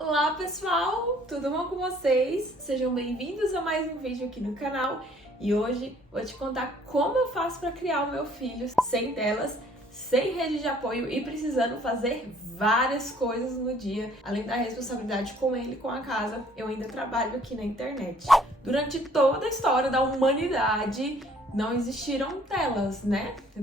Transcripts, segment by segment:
Olá pessoal, tudo bom com vocês? Sejam bem-vindos a mais um vídeo aqui no canal e hoje vou te contar como eu faço para criar o meu filho sem telas, sem rede de apoio e precisando fazer várias coisas no dia. Além da responsabilidade com ele e com a casa, eu ainda trabalho aqui na internet. Durante toda a história da humanidade, não existiram telas, né? A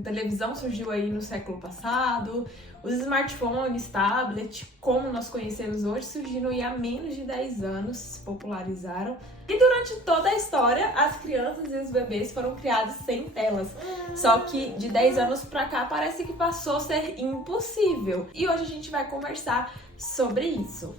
televisão surgiu aí no século passado, os smartphones, tablets, como nós conhecemos hoje, surgiram aí há menos de 10 anos, se popularizaram. E durante toda a história, as crianças e os bebês foram criados sem telas. Só que de 10 anos pra cá, parece que passou a ser impossível. E hoje a gente vai conversar sobre isso.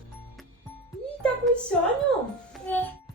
Ih, tá com sono?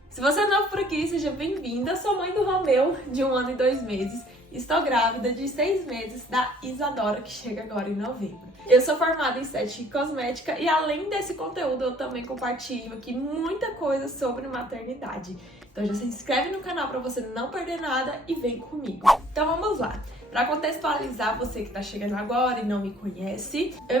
Se você é novo por aqui, seja bem-vinda. Sou mãe do Romeu, de 1 ano e 2 meses. Estou grávida de 6 meses da Isadora, que chega agora em novembro. Eu sou formada em estética e cosmética e além desse conteúdo, eu também compartilho aqui muita coisa sobre maternidade. Então já se inscreve no canal para você não perder nada e vem comigo. Então vamos lá. Para contextualizar você que está chegando agora e não me conhece, eu e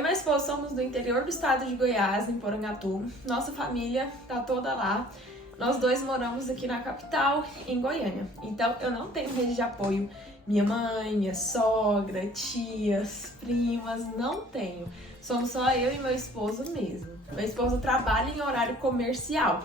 meu esposo somos do interior do estado de Goiás, em Porangatu. Nossa família tá toda lá. Nós dois moramos aqui na capital, em Goiânia. Então eu não tenho rede de apoio. Minha mãe, minha sogra, tias, primas, não tenho. Somos só eu e meu esposo mesmo. Meu esposo trabalha em horário comercial.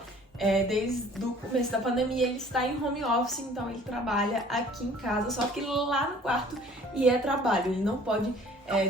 Desde o começo da pandemia ele está em home office, então ele trabalha aqui em casa, só que lá no quarto e é trabalho. Ele não pode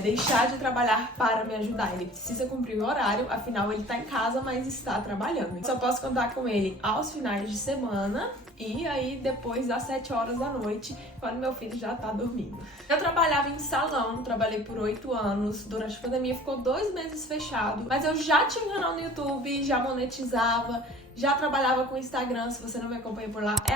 deixar de trabalhar para me ajudar. Ele precisa cumprir o horário, afinal ele está em casa, mas está trabalhando. Só posso contar com ele aos finais de semana e aí depois das 7 horas da noite, quando meu filho já tá dormindo. Eu trabalhava em salão, trabalhei por 8 anos. Durante a pandemia ficou 2 meses fechado, mas eu já tinha um canal no YouTube, já monetizava, já trabalhava com Instagram. Se você não me acompanha por lá, é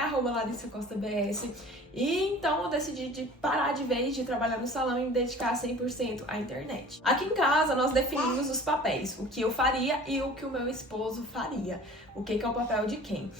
@LarissaCostaBS. E então eu decidi de parar de vez de trabalhar no salão e me dedicar 100% à internet. Aqui em casa nós definimos os papéis, o que eu faria e o que o meu esposo faria. O que é o papel de quem?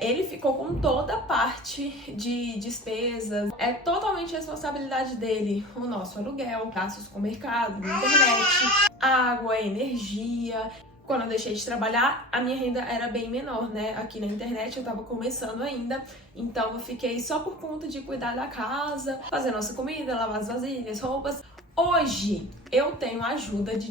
Ele ficou com toda a parte de despesas, é totalmente responsabilidade dele, o nosso aluguel, gastos com mercado, internet, água, energia. Quando eu deixei de trabalhar, a minha renda era bem menor, né? Aqui na internet eu tava começando ainda, então eu fiquei só por conta de cuidar da casa, fazer nossa comida, lavar as vasilhas, roupas. Hoje eu tenho ajuda de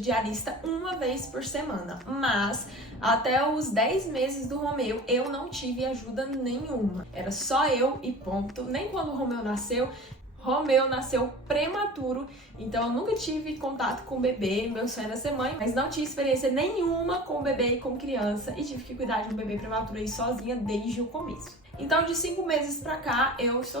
diarista uma vez por semana, mas até os 10 meses do Romeu eu não tive ajuda nenhuma. Era só eu e ponto. Nem quando o Romeu nasceu prematuro, então eu nunca tive contato com o bebê. Meu sonho era ser mãe, mas não tinha experiência nenhuma com o bebê e com criança e tive que cuidar de um bebê prematuro aí sozinha desde o começo. Então, de 5 meses pra cá, eu estou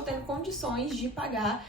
tendo condições de pagar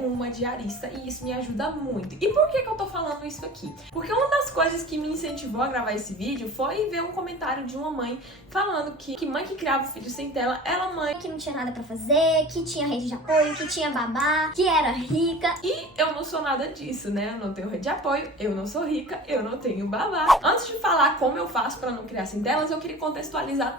uma diarista e isso me ajuda muito. E por que eu tô falando isso aqui? Porque uma das coisas que me incentivou a gravar esse vídeo foi ver um comentário de uma mãe falando que mãe que criava o filho sem tela era mãe que não tinha nada pra fazer, que tinha rede de apoio, que tinha babá, que era rica. E eu não sou nada disso, né? Eu não tenho rede de apoio, eu não sou rica, eu não tenho babá. Antes de falar como eu faço pra não criar sem telas, eu queria contextualizar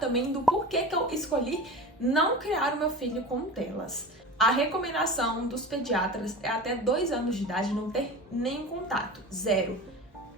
também do porquê que eu escolhi não criar o meu filho com telas. A recomendação dos pediatras é até 2 anos de idade não ter nenhum contato, 0,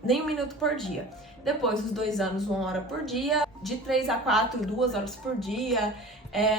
nem 1 minuto por dia. Depois dos 2 anos, 1 hora por dia, de 3 a 4, 2 horas por dia.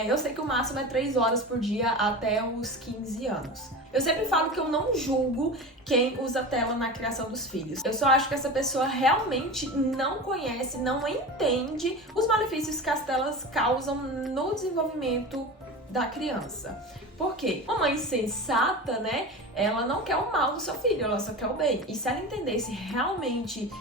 Eu sei que o máximo é 3 horas por dia até os 15 anos. Eu sempre falo que eu não julgo quem usa tela na criação dos filhos. Eu só acho que essa pessoa realmente não conhece, não entende os malefícios que as telas causam no desenvolvimento da criança. Por quê? Uma mãe sensata, né? Ela não quer o mal do seu filho, ela só quer o bem. E se ela entendesse realmente,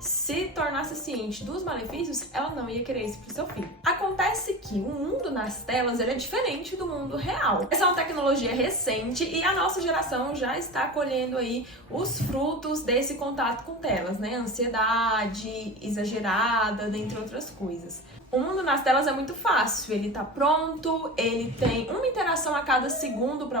se tornasse ciente dos malefícios, ela não ia querer isso pro seu filho. Acontece que o mundo nas telas ele é diferente do mundo real. Essa é uma tecnologia recente e a nossa geração já está colhendo aí os frutos desse contato com telas, né? Ansiedade exagerada, dentre outras coisas. O mundo nas telas é muito fácil, ele tá pronto, ele tem uma interação a cada segundo pra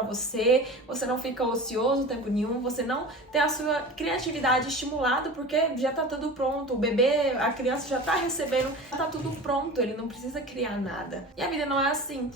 você não fica ocioso o tempo nenhum, você não tem a sua criatividade estimulada porque já tá tudo pronto, o bebê, a criança já tá recebendo, tá tudo pronto, ele não precisa criar nada. E a vida não é assim,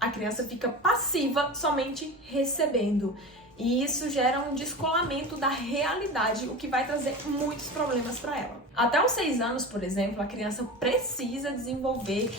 a criança fica passiva somente recebendo. E isso gera um descolamento da realidade, o que vai trazer muitos problemas para ela. Até os 6 anos, por exemplo, a criança precisa desenvolver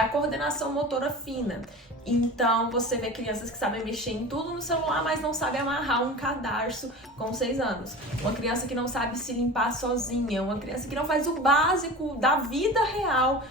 a coordenação motora fina. Então, você vê crianças que sabem mexer em tudo no celular, mas não sabem amarrar um cadarço com 6 anos. Uma criança que não sabe se limpar sozinha. Uma criança que não faz o básico da vida real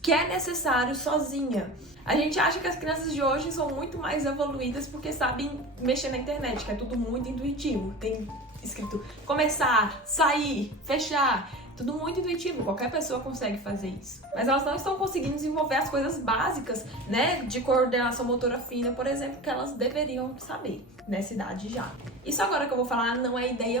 que é necessário sozinha. A gente acha que as crianças de hoje são muito mais evoluídas porque sabem mexer na internet, que é tudo muito intuitivo. Tem escrito começar, sair, fechar. Tudo muito intuitivo, qualquer pessoa consegue fazer isso. Mas elas não estão conseguindo desenvolver as coisas básicas, né, de coordenação motora fina, por exemplo, que elas deveriam saber nessa idade já. Isso agora que eu vou falar não é ideia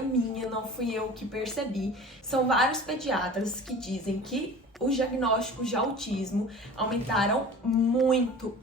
minha, não fui eu que percebi. São vários pediatras que dizem que os diagnósticos de autismo aumentaram muito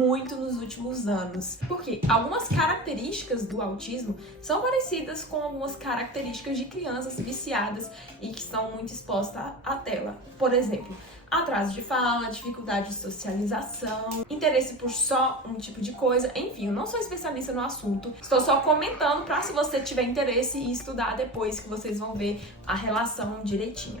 nos últimos anos. Porque algumas características do autismo são parecidas com algumas características de crianças viciadas e que estão muito expostas à tela. Por exemplo, atraso de fala, dificuldade de socialização, interesse por só um tipo de coisa. Enfim, eu não sou especialista no assunto, estou só comentando para se você tiver interesse e estudar depois, que vocês vão ver a relação direitinho.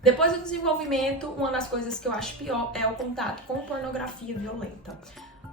Depois do desenvolvimento, uma das coisas que eu acho pior é o contato com pornografia violenta.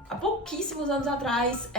Há pouquíssimos anos atrás,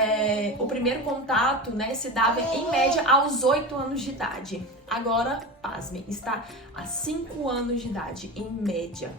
o primeiro contato, né, se dava em média aos 8 anos de idade. Agora, pasmem, está a 5 anos de idade, em média.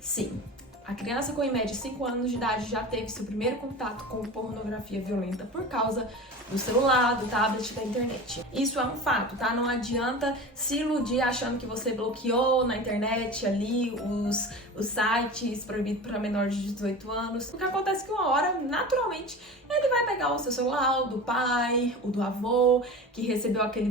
Sim, a criança com em média 5 anos de idade já teve seu primeiro contato com pornografia violenta por causa do celular, do tablet, da internet. Isso é um fato, tá? Não adianta se iludir achando que você bloqueou na internet ali os sites proibidos para menores de 18 anos. O que acontece é que uma hora, naturalmente, ele vai pegar o seu celular, o do pai, o do avô, que recebeu aquele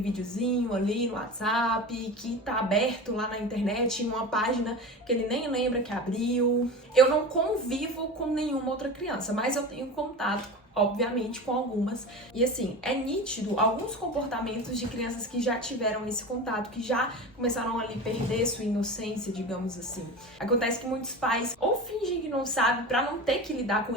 videozinho ali no WhatsApp, que tá aberto lá na internet, em uma página que ele nem lembra que abriu. Eu não convivo com nenhuma outra criança, mas eu tenho contato, obviamente, com algumas. E assim, é nítido alguns comportamentos de crianças que já tiveram esse contato, que já começaram ali a perder sua inocência, digamos assim. Acontece que muitos pais ou fingem que não sabem pra não ter que lidar com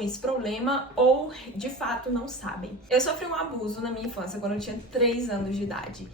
esse problema, ou de fato não sabem. Eu sofri um abuso na minha infância quando eu tinha 3 anos de idade.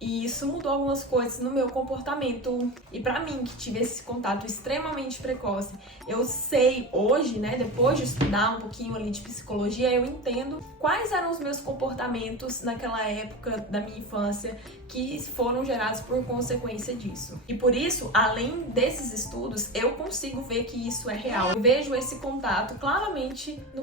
E isso mudou algumas coisas no meu comportamento. E pra mim, que tive esse contato extremamente precoce, eu sei hoje, né, depois de estudar um pouquinho ali de psicologia, eu entendo quais eram os meus comportamentos naquela época da minha infância que foram gerados por consequência disso. E por isso, além desses estudos, eu consigo ver que isso é real. Eu vejo esse contato claramente no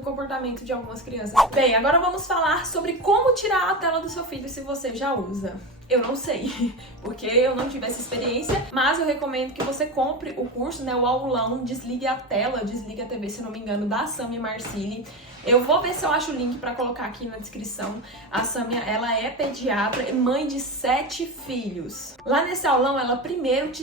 comportamento de algumas crianças. Bem, agora vamos falar sobre como tirar a tela do seu filho se você já usa. Eu não sei, porque eu não tive essa experiência, mas eu recomendo que você compre o curso, né, o aulão Desligue a Tela, Desligue a TV, se não me engano, da Samia Marcilli. Eu vou ver se eu acho o link pra colocar aqui na descrição. A Samia, ela é pediatra e mãe de 7 filhos. Lá nesse aulão, ela primeiro te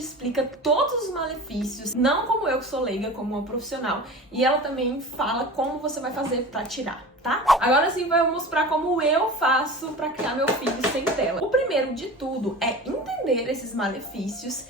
explica todos os malefícios, não como eu que sou leiga, como uma profissional, e ela também fala como você vai fazer pra tirar, tá? Agora sim, vamos para como eu faço para criar meu filho sem tela. O primeiro de tudo é entender esses malefícios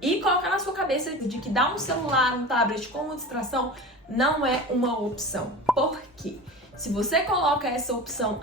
e colocar na sua cabeça de que dar um celular, um tablet como distração não é uma opção. Por quê? Se você coloca essa opção,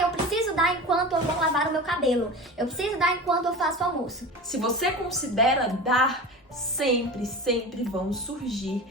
eu preciso dar enquanto eu vou lavar o meu cabelo. Eu preciso dar enquanto eu faço o almoço. Se você considera dar, sempre vão surgir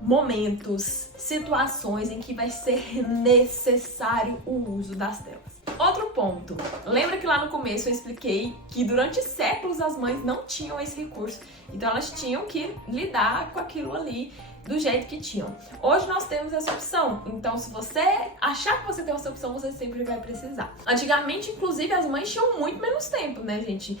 momentos, situações em que vai ser necessário o uso das telas. Outro ponto, lembra que lá no começo eu expliquei que durante séculos as mães não tinham esse recurso, então elas tinham que lidar com aquilo ali do jeito que tinham. Hoje nós temos essa opção, então se você achar que você tem essa opção, você sempre vai precisar. Antigamente, inclusive, as mães tinham muito menos tempo, né, gente?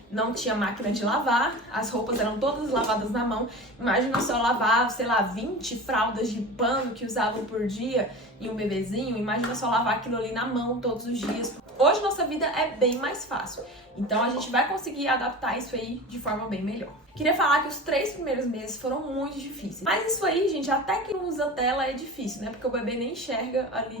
Não tinha máquina de lavar, as roupas eram todas lavadas na mão. Imagina só lavar, sei lá, 20 fraldas de pano que usavam por dia e um bebezinho. Imagina só lavar aquilo ali na mão todos os dias. Hoje nossa vida é bem mais fácil, então a gente vai conseguir adaptar isso aí de forma bem melhor. Queria falar que os 3 primeiros meses foram muito difíceis. Mas isso aí, gente, até que não usa tela é difícil, né? Porque o bebê nem enxerga ali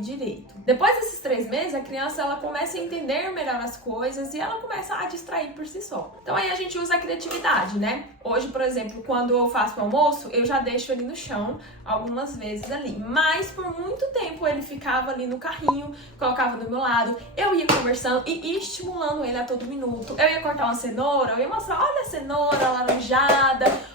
direito. Depois desses 3 meses, a criança ela começa a entender melhor as coisas e ela começa a distrair por si só. Então aí a gente usa a criatividade, né? Hoje, por exemplo, quando eu faço o almoço, eu já deixo ele no chão algumas vezes ali. Mas por muito tempo ele ficava ali no carrinho, colocava do meu lado, eu ia conversando e estimulando ele a todo minuto. minuto, eu ia cortar uma cenoura, eu ia mostrar, olha a cenoura laranjada,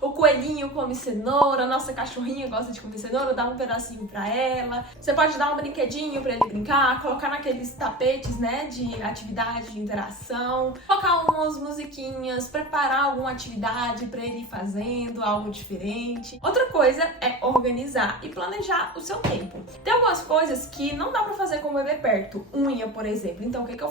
o coelhinho come cenoura, a nossa cachorrinha gosta de comer cenoura, dá um pedacinho pra ela. Você pode dar um brinquedinho pra ele brincar, colocar naqueles tapetes, né, de atividade, de interação, colocar umas musiquinhas, preparar alguma atividade pra ele ir fazendo, algo diferente. Outra coisa é organizar e planejar o seu tempo. Tem algumas coisas que não dá pra fazer com o bebê perto, unha, por exemplo. Então o que eu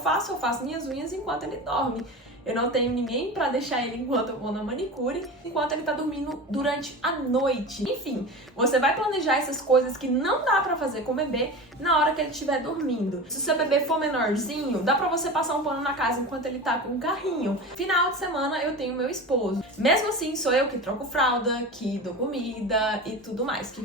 faço? Eu faço minhas unhas enquanto ele dorme. Eu não tenho ninguém pra deixar ele enquanto eu vou na manicure, enquanto ele tá dormindo durante a noite. Enfim, você vai planejar essas coisas que não dá pra fazer com o bebê na hora que ele estiver dormindo. Se o seu bebê for menorzinho, dá pra você passar um pano na casa enquanto ele tá com um carrinho. Final de semana eu tenho meu esposo. Mesmo assim, sou eu que troco fralda, que dou comida e tudo mais, que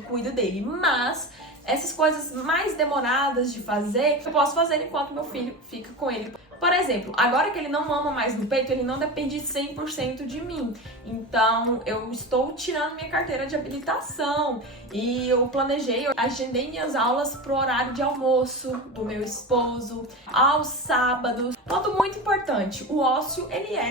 cuido dele. Mas essas coisas mais demoradas de fazer, eu posso fazer enquanto meu filho fica com ele. Por exemplo, agora que ele não mama mais no peito, ele não depende 100% de mim. Então, eu estou tirando minha carteira de habilitação e eu planejei, eu agendei minhas aulas pro horário de almoço do meu esposo, aos sábados. Ponto muito importante, o ócio, ele é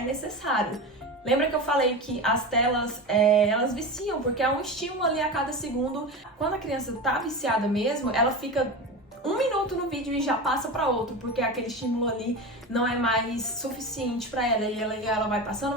necessário. Lembra que eu falei que as telas, elas viciam, porque é um estímulo ali a cada segundo. Quando a criança tá viciada mesmo, ela fica 1 minuto no vídeo e já passa para outro, porque aquele estímulo ali não é mais suficiente para ela. E ela vai passando,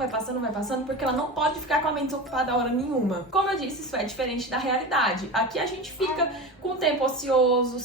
porque ela não pode ficar com a mente ocupada a hora nenhuma. Como eu disse, isso é diferente da realidade. Aqui a gente fica com o tempo ocioso,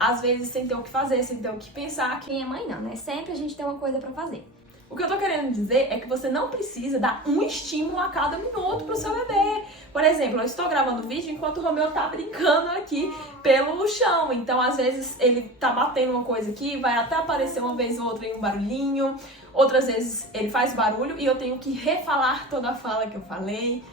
às vezes sem ter o que fazer, sem ter o que pensar. Quem é mãe não, né? Sempre a gente tem uma coisa pra fazer. O que eu tô querendo dizer é que você não precisa dar um estímulo a cada minuto pro seu bebê. Por exemplo, eu estou gravando vídeo enquanto o Romeu tá brincando aqui pelo chão. Então, às vezes, ele tá batendo uma coisa aqui, vai até aparecer uma vez ou outra em um barulhinho. Outras vezes, ele faz barulho e eu tenho que refalar toda a fala que eu falei.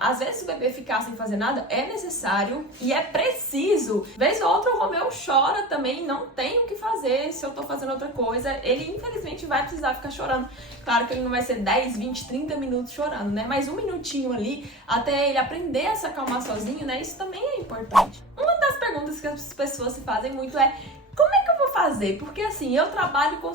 Às vezes, o bebê ficar sem fazer nada é necessário e é preciso. Vez ou outra, o Romeu chora também, não tem o que fazer se eu tô fazendo outra coisa. Ele, infelizmente, vai precisar ficar chorando. Claro que ele não vai ser 10, 20, 30 minutos chorando, né? Mas 1 minutinho ali, até ele aprender a se acalmar sozinho, né? Isso também é importante. Uma das perguntas que as pessoas se fazem muito é: como é que eu vou fazer? Porque assim, eu trabalho com o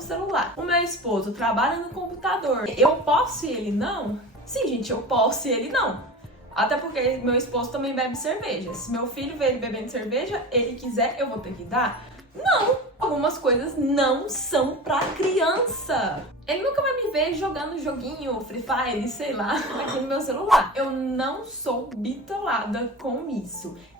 celular, o meu esposo trabalha no computador. Eu posso e ele não? Sim, gente, eu posso e ele não. Até porque meu esposo também bebe cerveja. Se meu filho ver ele bebendo cerveja, ele quiser, eu vou ter que dar? Não! Algumas coisas não são pra criança. Ele nunca vai me ver jogando joguinho, Free Fire, sei lá, aqui no meu celular. Eu não sou bitolada com isso.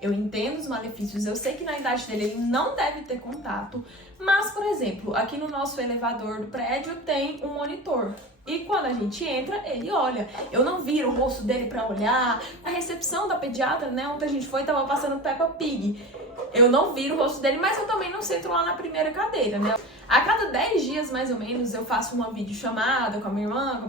Eu entendo os malefícios, eu sei que na idade dele ele não deve ter contato. Mas, por exemplo, aqui no nosso elevador do prédio tem um monitor. E quando a gente entra, ele olha. Eu não viro o rosto dele pra olhar. A recepção da pediatra, né, onde a gente foi, tava passando Peppa Pig. Eu não viro o rosto dele, mas eu também não sento lá na primeira cadeira, né? A cada 10 dias, mais ou menos, eu faço uma videochamada com a minha irmã, com a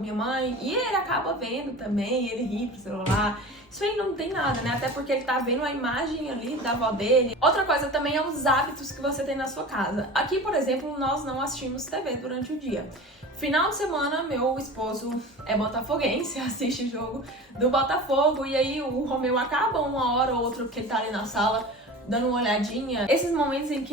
minha mãe, e ele acaba vendo também, ele ri pro celular. Isso aí não tem nada, né? Até porque ele tá vendo a imagem ali da avó dele. Outra coisa também é os hábitos que você tem na sua casa. Aqui, por exemplo, nós não assistimos TV durante o dia. Final de semana, meu esposo é botafoguense, assiste o jogo do Botafogo, e aí o Romeu acaba 1 hora ou outra porque ele tá ali na sala dando uma olhadinha. Esses momentos em que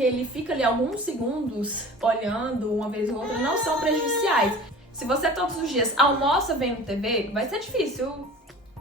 ele fica ali alguns segundos olhando uma vez ou outra não são prejudiciais. Se você todos os dias almoça vendo TV, vai ser difícil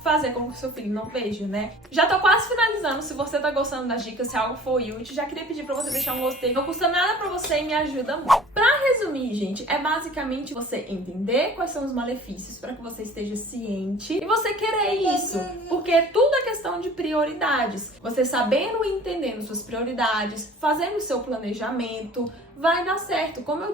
fazer com que o seu filho não veja, né? Já tô quase finalizando. Se você tá gostando das dicas, se algo for útil, já queria pedir pra você deixar um gostei. Não custa nada pra você e me ajuda muito. Pra resumir, gente, é basicamente você entender quais são os malefícios pra que você esteja ciente e você querer isso. Porque tudo é questão de prioridades. Você sabendo e entendendo suas prioridades, fazendo o seu planejamento, vai dar certo. Como eu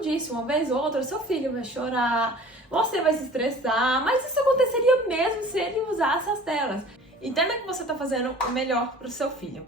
disse, uma vez ou outra, seu filho vai chorar, você vai se estressar, mas isso aconteceria mesmo se ele usasse as telas. Entenda que você está fazendo o melhor para o seu filho.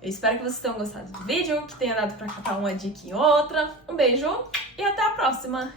Eu espero que vocês tenham gostado do vídeo, que tenha dado para captar uma dica em outra. Um beijo e até a próxima!